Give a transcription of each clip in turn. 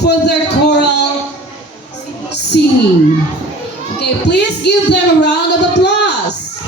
for their choral singing. Okay, please give them a round of applause.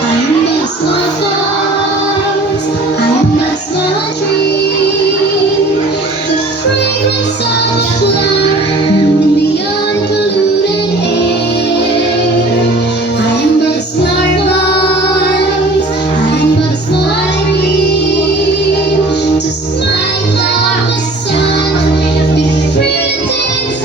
I'm a small forest, I'm a small tree. The fragrance of the flower in the unpolluted air. I'm but a small voice, I'm but a small tree. Just like the sun, be free to dance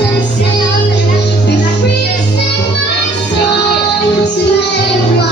and sing, be free to sing my song to everyone.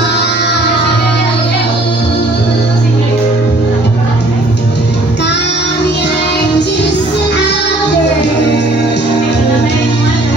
Kami ay just others.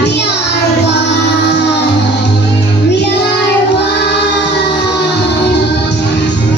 We are one. We are one.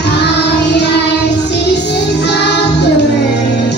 Kami ay citizens of the world.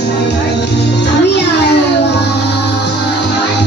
We are one.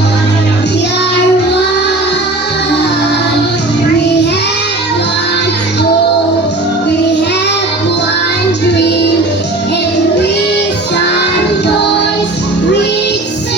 We are one. We have one hope. We have one dream. And with one voice we sing.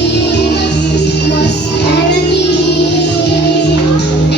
Peace, prosperity,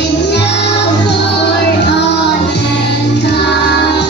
and love for all mankind.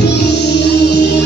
Peace,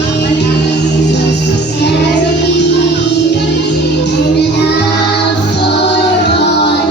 prosperity, and love for all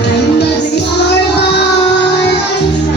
I'm a small boy,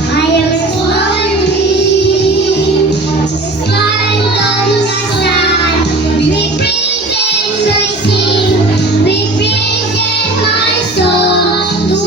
I am a small tree. Just like the sun, we present my sing, we present my song to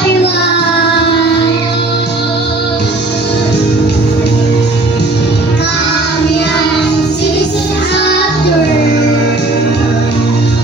everyone. Kami ang citizens of the world.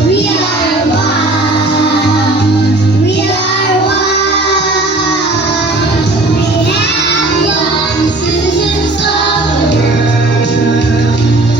We are one. We are one. We have one citizens of the world.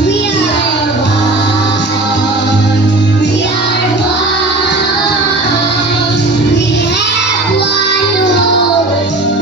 We are one. We are one. We have one hope.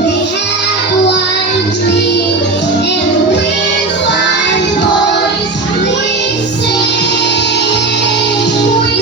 We have one dream. And with one voice we sing. We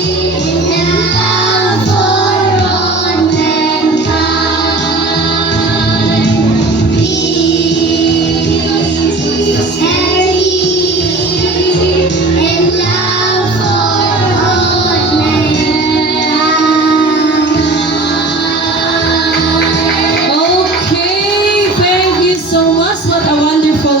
Okay, thank you so much. What a wonderful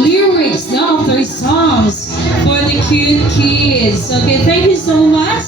lyrics now of their songs for the cute kids. Okay, thank you so much.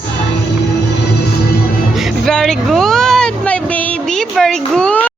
Very good.